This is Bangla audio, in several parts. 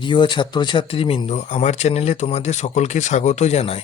প্রিয় ছাত্রছাত্রীবৃন্দ, আমার চ্যানেলে তোমাদের সকলকে স্বাগত জানাই।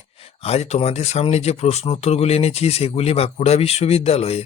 আজ তোমাদের সামনে যে প্রশ্ন উত্তরগুলি এনেছি সেগুলি বাঁকুড়া বিশ্ববিদ্যালয়ে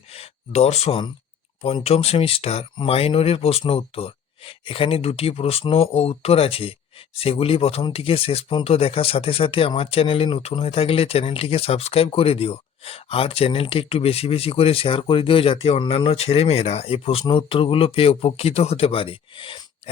দর্শন পঞ্চম সেমিস্টার মাইনরের প্রশ্ন উত্তর। এখানে দুটি প্রশ্ন ও উত্তর আছে, সেগুলি প্রথম থেকে শেষ পর্যন্ত দেখার সাথে সাথে আমার চ্যানেলে নতুন হয়ে থাকলে চ্যানেলটিকে সাবস্ক্রাইব করে দিও, আর চ্যানেলটি একটু বেশি বেশি করে শেয়ার করে দিও, যাতে অন্যান্য ছেলেমেয়েরা এই প্রশ্ন উত্তরগুলো পেয়ে উপকৃত হতে পারে।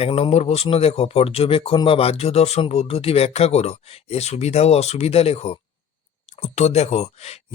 ১ নম্বর প্রশ্ন দেখো, পর্যবেক্ষণ বা বাহ্য দর্শন পদ্ধতি ব্যাখ্যা করো, এর সুবিধা ও অসুবিধা লেখো। উত্তর দেখো,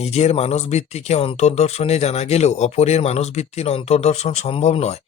নিজের মানসবৃত্তিকে অন্তর্দর্শনে জানা গেলেও অপরের মানসবৃত্তির অন্তর্দর্শন সম্ভব নয়।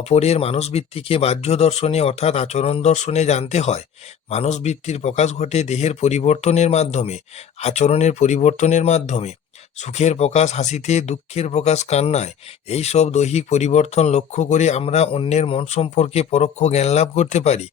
অপরের মানসবৃত্তিকে বাহ্য দর্শনে অর্থাৎ আচরণ দর্শনে জানতে হয়। মানসবৃত্তির প্রকাশ ঘটে দেহের পরিবর্তনের মাধ্যমে, আচরণের পরিবর্তনের মাধ্যমে। সুখের প্রকাশ হাসিতে, দুঃখের প্রকাশ কান্নায়। এই সব দৈহিক পরিবর্তন লক্ষ্য করে আমরা অন্যের মন সম্পর্কে পরোক্ষ জ্ঞান লাভ করতে পারি।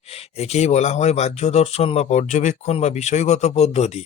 একেই বলা হয় বাহ্য দর্শন বা পর্যবেক্ষণ বা বিষয়গত পদ্ধতি।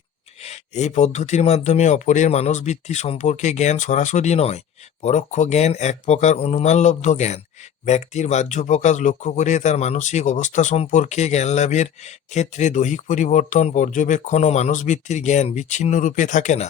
এই পদ্ধতির মাধ্যমে অপরের মানসবৃত্তি সম্পর্কে জ্ঞান সরাসরি নয়, পরোক্ষ জ্ঞান এক প্রকার অনুমানলব্ধ জ্ঞান। ব্যক্তির বাহ্য প্রকাশ লক্ষ্য করে তার মানসিক অবস্থা সম্পর্কে জ্ঞান লাভের ক্ষেত্রে দৈহিক পরিবর্তন পর্যবেক্ষণ ও মানসবৃত্তির জ্ঞান বিচ্ছিন্ন রূপে থাকে না,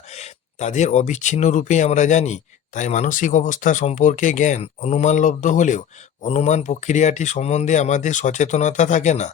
তাদের অবিচ্ছিন্ন রূপেই আমরা জানি। তাই মানসিক অবস্থা সম্পর্কে জ্ঞান অনুমানলব্ধ হলেও অনুমান প্রক্রিয়াটি সম্বন্ধে আমাদের সচেতনতা থাকে না।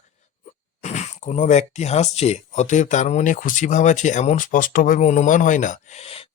কোনো ব্যক্তি হাসছে, অতএব তার মনে খুশি ভাব আছে, এমন স্পষ্টভাবে অনুমান হয় না।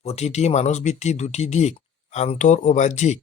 প্রতিটি মানসবৃত্তির দুটি দিক, আন্তর ও বাহ্যিক।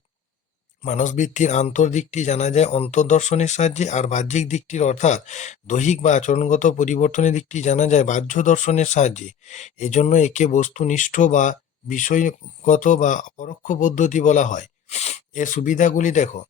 মানসবৃত্তির আন্তর দিকটি জানা যায় অন্তর্দর্শনের সাহায্যে, আর বাহ্যিক দিকটির অর্থাৎ দৈহিক বা আচরণগত পরিবর্তনের দিকটি জানা যায় বাহ্য দর্শনের সাহায্যে। এজন্য একে বস্তুনিষ্ঠ বা বিষয়গত বা পরোক্ষ পদ্ধতি বলা হয়। এর সুবিধাগুলি দেখো।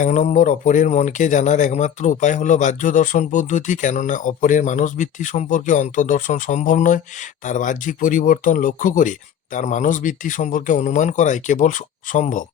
১ নম্বর, অপরের মনকে জানার একমাত্র উপায় হলো বাহ্য দর্শন পদ্ধতি, কেননা অপরের মানসবৃত্তি সম্পর্কে অন্তর্দর্শন সম্ভব নয়। তার বাহ্যিক পরিবর্তন লক্ষ্য করে তার মানসবৃত্তি সম্পর্কে অনুমান করাই কেবল সম্ভব।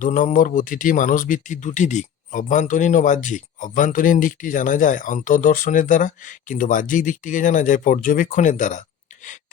২ নম্বর, প্রতিটি মানসবৃত্তির দুটি দিক, অভ্যন্তরীণ ও বাহ্যিক। অভ্যন্তরীণ দিকটি জানা যায় অন্তর্দর্শনের দ্বারা, কিন্তু বাহ্যিক দিকটিকে জানা যায় পর্যবেক্ষণের দ্বারা।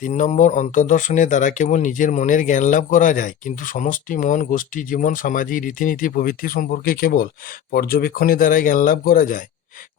৩ নম্বর, অন্তর্দর্শনের দ্বারা কেবল নিজের মনের জ্ঞান লাভ করা যায়, কিন্তু সমষ্টি মন, গোষ্ঠী জীবন, সামাজিক রীতিনীতি প্রভৃতি সম্পর্কে কেবল পর্যবেক্ষণের দ্বারাই জ্ঞান লাভ করা যায়।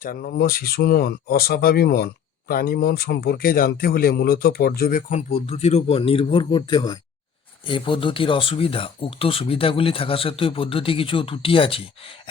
৪ নম্বর, শিশু মন, অস্বাভাবিক মন, প্রাণী মন সম্পর্কে জানতে হলে মূলত পর্যবেক্ষণ পদ্ধতির উপর নির্ভর করতে হয়। এই পদ্ধতির অসুবিধা, উক্ত সুবিধাগুলি থাকা সত্ত্বেও পদ্ধতি কিছু ত্রুটি আছে।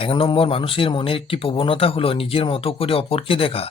১ নম্বর, মানুষের মনের একটি প্রবণতা হলো নিজের মতো করে অপরকে দেখা।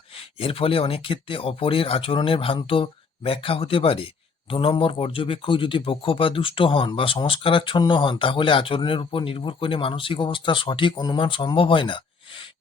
এর ফলে অনেক ক্ষেত্রে অপরের আচরণের ভ্রান্ত ব্যাখ্যা হতে পারে। ২ নম্বর, পর্যবেক্ষক যদি পক্ষপাতদুষ্ট হন বা সংস্কারাচ্ছন্ন হন, তাহলে আচরণের উপর নির্ভর করে মানসিক অবস্থার সঠিক অনুমান সম্ভব হয় না।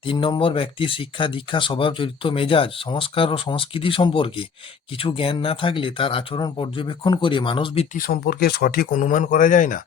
৩ নম্বর, ব্যক্তির শিক্ষা দীক্ষা, স্বভাব চরিত্র, মেজাজ, সংস্কার ও সংস্কৃতি সম্পর্কে কিছু জ্ঞান না থাকলে তার আচরণ পর্যবেক্ষণ করে মানসবৃত্তি সম্পর্কে সঠিক অনুমান করা যায় না।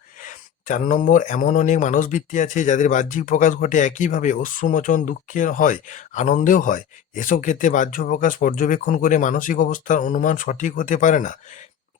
৪ নম্বর, এমন অনেক মানসবৃত্তি আছে যাদের বাহ্যিক প্রকাশ ঘটে একইভাবে অশ্রুমোচন দুঃখের হয়, আনন্দেও হয়। এসব ক্ষেত্রে বাহ্য প্রকাশ পর্যবেক্ষণ করে মানসিক অবস্থার অনুমান সঠিক হতে পারে না।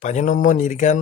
৫ নম্বর, নির্জ্ঞান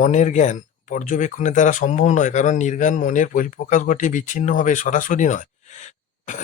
মনের জ্ঞান পর্যবেক্ষণের দ্বারা সম্ভব নয়, কারণ নির্জ্ঞান মনের বহিঃপ্রকাশ ঘটে বিচ্ছিন্নভাবে, সরাসরি নয়।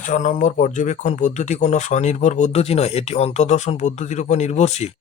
৬ নম্বর, পর্যবেক্ষণ পদ্ধতি কোনো স্বনির্ভর পদ্ধতি নয়, এটি অন্তর্দর্শন পদ্ধতির উপর নির্ভরশীল।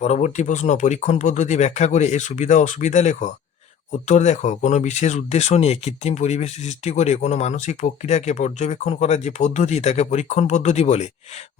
পরবর্তী প্রশ্ন, পরীক্ষণ পদ্ধতি ব্যাখ্যা করে এর সুবিধা অসুবিধা লেখো। উত্তর দেখো, কোনো বিশেষ উদ্দেশ্য নিয়ে কৃত্রিম পরিবেশ সৃষ্টি করে কোনো মানসিক প্রক্রিয়াকে পর্যবেক্ষণ করার যে পদ্ধতি তাকে পরীক্ষণ পদ্ধতি বলে।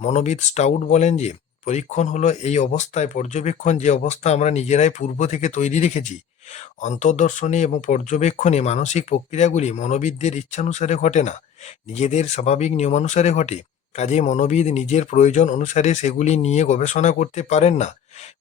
মনোবিদ স্টাউট বলেন যে পরীক্ষণ হলো এই অবস্থায় পর্যবেক্ষণ, যে অবস্থা আমরা নিজেরাই পূর্ব থেকে তৈরি রেখেছি। অন্তর্দর্শনে এবং পর্যবেক্ষণে মানসিক প্রক্রিয়াগুলি মনোবিদদের ইচ্ছানুসারে ঘটে না, নিজেদের স্বাভাবিক নিয়মানুসারে ঘটে। কাজেই মনোবিদ নিজের প্রয়োজন অনুসারে সেগুলি নিয়ে গবেষণা করতে পারেন না।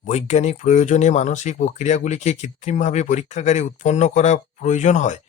বৈজ্ঞানিক প্রয়োজনে মানসিক প্রক্রিয়াগুলিকে কৃত্রিমভাবে পরীক্ষাগারে উৎপন্ন করা প্রয়োজন হয়।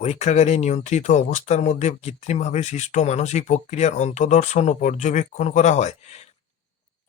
পরীক্ষাগারে নিয়ন্ত্রিত অবস্থার মধ্যে কৃত্রিমভাবে সৃষ্ট মানসিক প্রক্রিয়ার অন্তর্দর্শন ও পর্যবেক্ষণ করা হয়।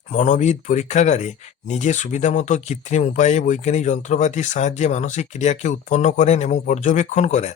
মনোবিদ পরীক্ষাগারে নিজের সুবিধামতো কৃত্রিম উপায়ে বৈজ্ঞানিক যন্ত্রপাতির সাহায্যে মানসিক ক্রিয়াকে উৎপন্ন করেন এবং পর্যবেক্ষণ করেন।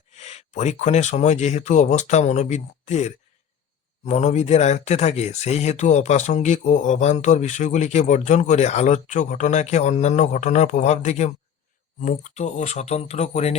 পরীক্ষণের সময় যেহেতু অবস্থা মনোবিদের আয়ত্তে থাকে, সেই হেতু অপ্রাসঙ্গিক ও অবান্তর বিষয়গুলিকে বর্জন করে আলোচ্য ঘটনাকে অন্যান্য ঘটনার প্রভাব থেকে মুক্ত ও স্বতন্ত্র করে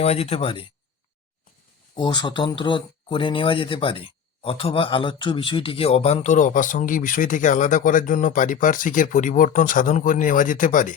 নেওয়া যেতে পারে। অথবা আলোচ্য বিষয়টিকে অবান্তর ও অপ্রাসঙ্গিক বিষয় থেকে আলাদা করার জন্য পারিপার্শ্বিকের পরিবর্তন সাধন করে নেওয়া যেতে পারে।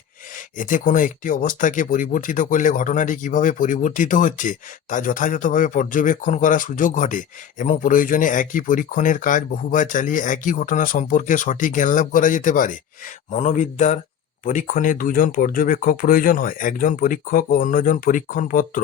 এতে কোনো একটি অবস্থাকে পরিবর্তিত করলে ঘটনাটি কিভাবে পরিবর্তিত হচ্ছে তা যথাযথভাবে পর্যবেক্ষণ করার সুযোগ ঘটে এবং প্রয়োজনে একই পরীক্ষণের কাজ বহুবার চালিয়ে একই ঘটনা সম্পর্কে সঠিক জ্ঞানলাভ করা যেতে পারে। মনোবিদ্যার পরীক্ষণে দুজন পর্যবেক্ষক প্রয়োজন হয়, একজন পরীক্ষক ও অন্যজন পরীক্ষণপত্র।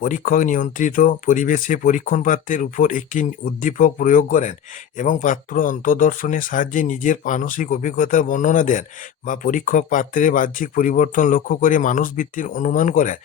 পরীক্ষক নিয়ন্ত্রিত পরিবেশে পরীক্ষণ পাত্রের উপর একটি উদ্দীপক প্রয়োগ করেন এবং পাত্র অন্তর্দর্শনের সাহায্যে নিজের মানসিক অভিজ্ঞতার বর্ণনা দেন, বা পরীক্ষক পাত্রের বাহ্যিক পরিবর্তন লক্ষ্য করে মানুষবৃত্তির অনুমান করেন।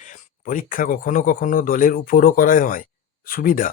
পরীক্ষা কখনো কখনো দলের উপরও করা হয়। সুবিধা: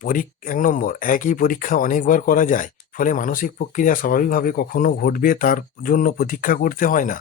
1 নম্বর, একই পরীক্ষা অনেকবার করা যায়, ফলে মানসিক প্রক্রিয়া স্বাভাবিকভাবে কখনো ঘটবে তার জন্য প্রতীক্ষা করতে হয় না।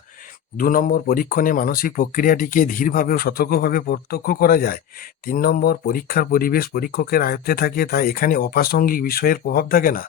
2 নম্বর, পরীক্ষণে মানসিক প্রক্রিয়াটিকে ধীরভাবে ও সতর্কভাবে প্রত্যক্ষ করা যায়। 3 নম্বর, পরীক্ষার পরিবেশ পরীক্ষকের আয়ত্তে থাকে, তাই এখানে অপ্রাসঙ্গিক বিষয়ের প্রভাব থাকে না।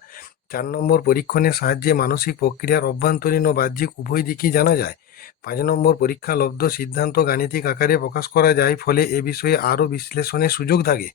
4 নম্বর, পরীক্ষণের সাহায্যে মানসিক প্রক্রিয়ার অভ্যন্তরীণ ও বাহ্যিক উভয় দিকই জানা যায়। 5 নম্বর, পরীক্ষা লব্ধ সিদ্ধান্ত গাণিতিক আকারে প্রকাশ করা যায়, ফলে এ বিষয়ে আরও বিশ্লেষণের সুযোগ থাকে।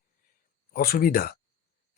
অসুবিধা: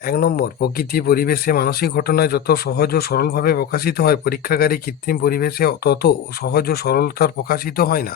1 নম্বর, প্রকৃতি পরিবেশে মানসিক ঘটনা যত সহজ ও সরলভাবে প্রকাশিত হয়, পরীক্ষাগারে কৃত্রিম পরিবেশে তত সহজ ও সরলতার প্রকাশিত হয় না।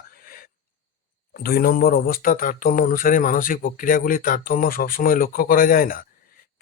2 নম্বর, অবস্থা তারতম্য অনুসারে মানসিক প্রক্রিয়াগুলির তারতম্য সবসময় লক্ষ্য করা যায় না।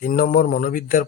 3 নম্বর, মনোবিদ্যার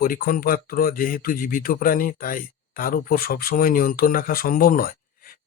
পরীক্ষণপাত্র যেহেতু জীবিত প্রাণী, তাই তার উপর সবসময় নিয়ন্ত্রণ রাখা সম্ভব নয়।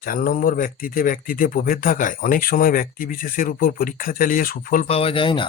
4 নম্বর, ব্যক্তিতে ব্যক্তিতে প্রভেদ থাকায় অনেক সময় ব্যক্তিবিশেষের উপর পরীক্ষা চালিয়ে সুফল পাওয়া যায় না।